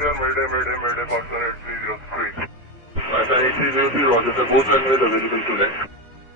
Mayday, Mayday, Mayday, Pakistan 8303. Pakistan 8303, roger sir, both runways available to land.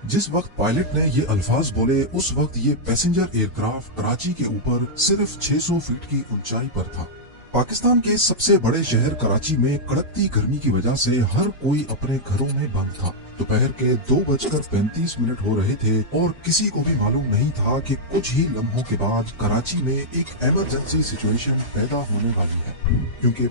जिस वक्त pilot ने ये अल्फाज बोले उस वक्त ये पैसेंजर एयरक्राफ्ट कराची के ऊपर सिर्फ 600 फीट की ऊंचाई पर था। पाकिस्तान के सबसे बड़े शहर कराची में कड़कती गर्मी की वजह से हर कोई अपने घरों में बंद था। दोपहर के 2:35 हो रहे थे और किसी को भी मालूम नहीं था कि कुछ ही लम्हों के बाद कराची में एक इमरजेंसी सिचुएशन पैदा होने वाली है, क्योंकि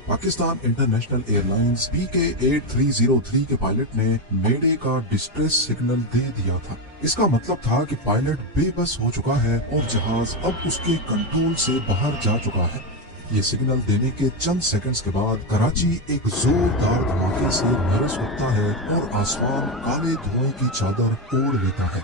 पाकिस्तान इंटरनेशनल एयरलाइंस PK 8303 के पायलट ने मेडे का डिस्ट्रेस सिग्नल दे दिया था। इसका मतलब था कि पायलट बेबस हो चुका है और जहाज अब उसके कंट्रोल से बाहर जा चुका है। ये सिग्नल देने के चंद सेकंड्स के बाद कराची एक जोरदार धमाके से लरस उठता है और आसमान काले धुएं की चादर ओढ़ लेता है।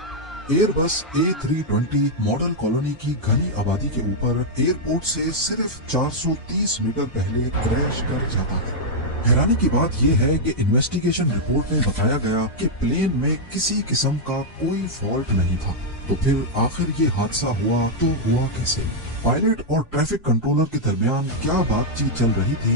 एयरबस A320 मॉडल कॉलोनी की घनी आबादी के ऊपर एयरपोर्ट से सिर्फ 430 मीटर पहले क्रैश कर जाता है। हैरानी की बात यह है कि इन्वेस्टिगेशन रिपोर्ट में बताया गया कि प्लेन में किसी किस्म का कोई फॉल्ट नहीं था। तो फिर आखिर ये हादसा हुआ तो हुआ कैसे? पायलट और ट्रैफिक कंट्रोलर के दरमियान क्या बातचीत चल रही थी?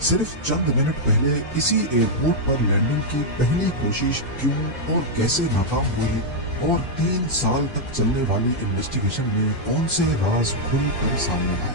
सिर्फ चंद मिनट पहले इसी एयरपोर्ट पर लैंडिंग की पहली कोशिश क्यों और कैसे नाकाम हुई? और 3 साल तक चलने वाली इन्वेस्टिगेशन में कौन से राज खुल कर सामने आए?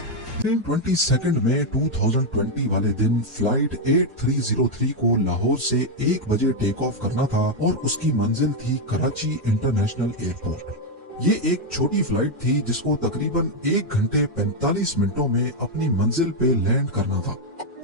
22 मई 2020 वाले दिन फ्लाइट 8303 को लाहौर से 1 बजे टेक ऑफ करना था और उसकी मंजिल थी कराची इंटरनेशनल एयरपोर्ट। ये एक छोटी फ्लाइट थी जिसको तकरीबन 1 घंटे 45 मिनटों में अपनी मंजिल पे लैंड करना था।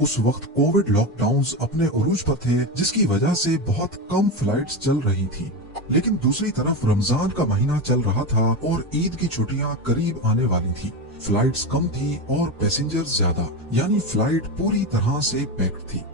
उस वक्त कोविड लॉकडाउन्स अपने उरूज पर थे, जिसकी वजह से बहुत कम फ्लाइट्स चल रही थी। लेकिन दूसरी तरफ रमजान का महीना चल रहा था और ईद की छुट्टियां करीब आने वाली थी। फ्लाइट्स कम थी और पैसेंजर्स ज्यादा, यानी फ्लाइट पूरी तरह से पैक्ड थी।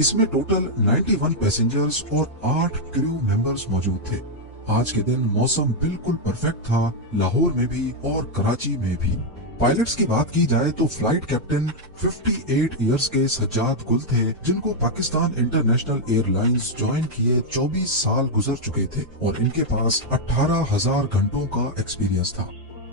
इसमें टोटल 91 पैसेंजर्स और 8 क्रू मेंबर्स मौजूद थे। आज के दिन मौसम बिल्कुल परफेक्ट था, लाहौर में भी और कराची में भी। पायलट्स की बात की जाए तो फ्लाइट कैप्टन 58 इयर्स के सज्जाद गुल थे, जिनको पाकिस्तान इंटरनेशनल एयरलाइंस ज्वाइन किए 24 साल गुजर चुके थे और इनके पास 18,000 घंटों का एक्सपीरियंस था।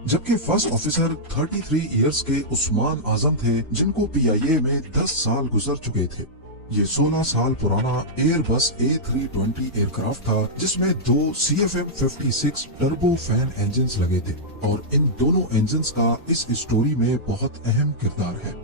जबकि फर्स्ट ऑफिसर 33 इयर्स के उस्मान आजम थे, जिनको PIA में 10 साल गुजर चुके थे। ये 16 साल पुराना एयरबस A320 एयरक्राफ्ट था, जिसमें 2 CFM56 टर्बो फैन इंजन्स लगे थे और इन दोनों इंजन्स का इस स्टोरी में बहुत अहम किरदार है।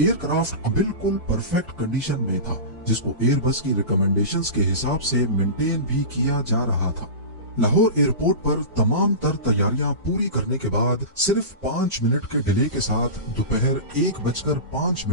एयरक्राफ्ट बिल्कुल परफेक्ट कंडीशन में था, जिसको एयरबस की रिकमेंडेशंस के हिसाब से मेंटेन भी किया जा रहा था। लाहौर एयरपोर्ट पर तमाम तर तैयारियां पूरी करने के बाद सिर्फ 5 मिनट के डिले के साथ दोपहर 1:05